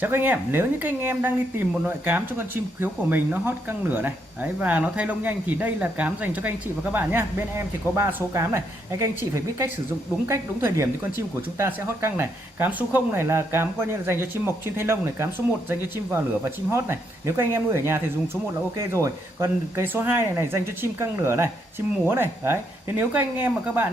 Chào các anh em, nếu như các anh em đang đi tìm một loại cám cho con chim khiếu của mình nó hót căng nửa này đấy, và nó thay lông nhanh thì đây là cám dành cho các anh chị và các bạn nhé. Bên em thì có 3 số cám này, các anh chị phải biết cách sử dụng đúng cách, đúng thời điểm thì con chim của chúng ta sẽ hót căng này. Cám số 0 này là cám coi như là dành cho chim mọc, chim thay lông này. Cám số 1 dành cho chim vào lửa và chim hót này. Nếu các anh em nuôi ở nhà thì dùng số 1 là ok rồi. Còn cái số 2 này dành cho chim căng nửa này, chim múa này đấy. Thế nếu các anh em mà các bạn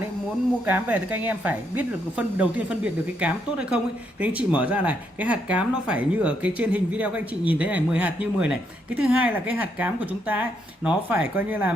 ấy muốn mua cám về thì các anh em phải biết được đầu tiên phân biệt được cái cám tốt hay không ấy. Thì anh chị mở ra này, cái hạt cám nó phải như ở cái trên hình video các anh chị nhìn thấy này, 10 hạt như 10 này. Cái thứ hai là cái hạt cám của chúng ta ấy, nó phải coi như là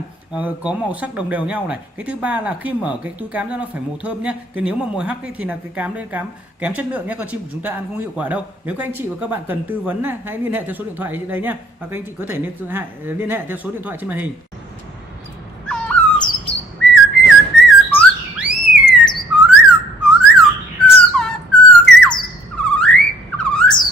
có màu sắc đồng đều nhau này. Cái thứ ba là khi mở cái túi cám ra nó phải màu thơm nhé. Cái nếu mà màu hắc ấy thì là cái cám đấy cám kém chất lượng nhé, con chim của chúng ta ăn không hiệu quả đâu. Nếu các anh chị và các bạn cần tư vấn này, hãy liên hệ theo số điện thoại đây nhé, hoặc các anh chị có thể liên hệ theo số điện thoại trên màn hình.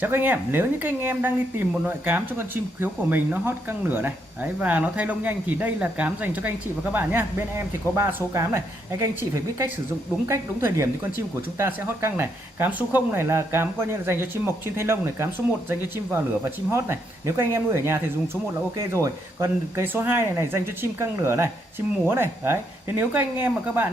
Chào các anh em, nếu như các anh em đang đi tìm một loại cám cho con chim khiếu của mình nó hót căng nửa này đấy, và nó thay lông nhanh thì đây là cám dành cho các anh chị và các bạn nhé. Bên em thì có 3 số cám này, các anh chị phải biết cách sử dụng đúng cách, đúng thời điểm thì con chim của chúng ta sẽ hót căng này. Cám số 0 này là cám coi như là dành cho chim mọc, chim thay lông này. Cám số 1 dành cho chim vào lửa và chim hót này. Nếu các anh em nuôi ở nhà thì dùng số 1 là ok rồi. Còn cái số 2 này dành cho chim căng nửa này, chim múa này đấy. Thế nếu các anh em mà các bạn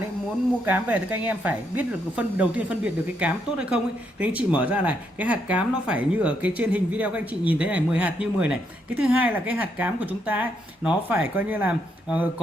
ấy muốn mua cám về thì các anh em phải biết được đầu tiên phân biệt được cái cám tốt hay không ấy. Thì anh chị mở ra này, cái hạt cám nó phải như ở cái trên hình video các anh chị nhìn thấy này, 10 hạt như 10 này. Cái thứ hai là cái hạt cám của chúng ta ấy, nó phải coi như là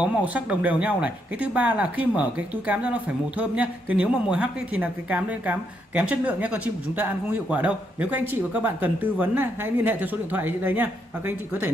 có màu sắc đồng đều nhau này. Cái thứ ba là khi mở cái túi cám ra nó phải màu thơm nhé. Cái nếu mà màu hắc ấy thì là cái cám đấy cám kém chất lượng nhé, con chim của chúng ta ăn không hiệu quả đâu. Nếu các anh chị và các bạn cần tư vấn này, hãy liên hệ theo số điện thoại đây nhé, hoặc các anh chị có thể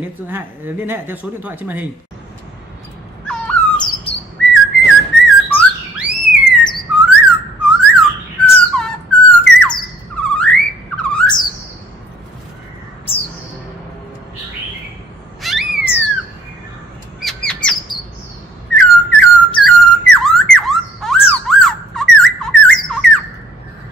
liên hệ theo số điện thoại trên màn hình.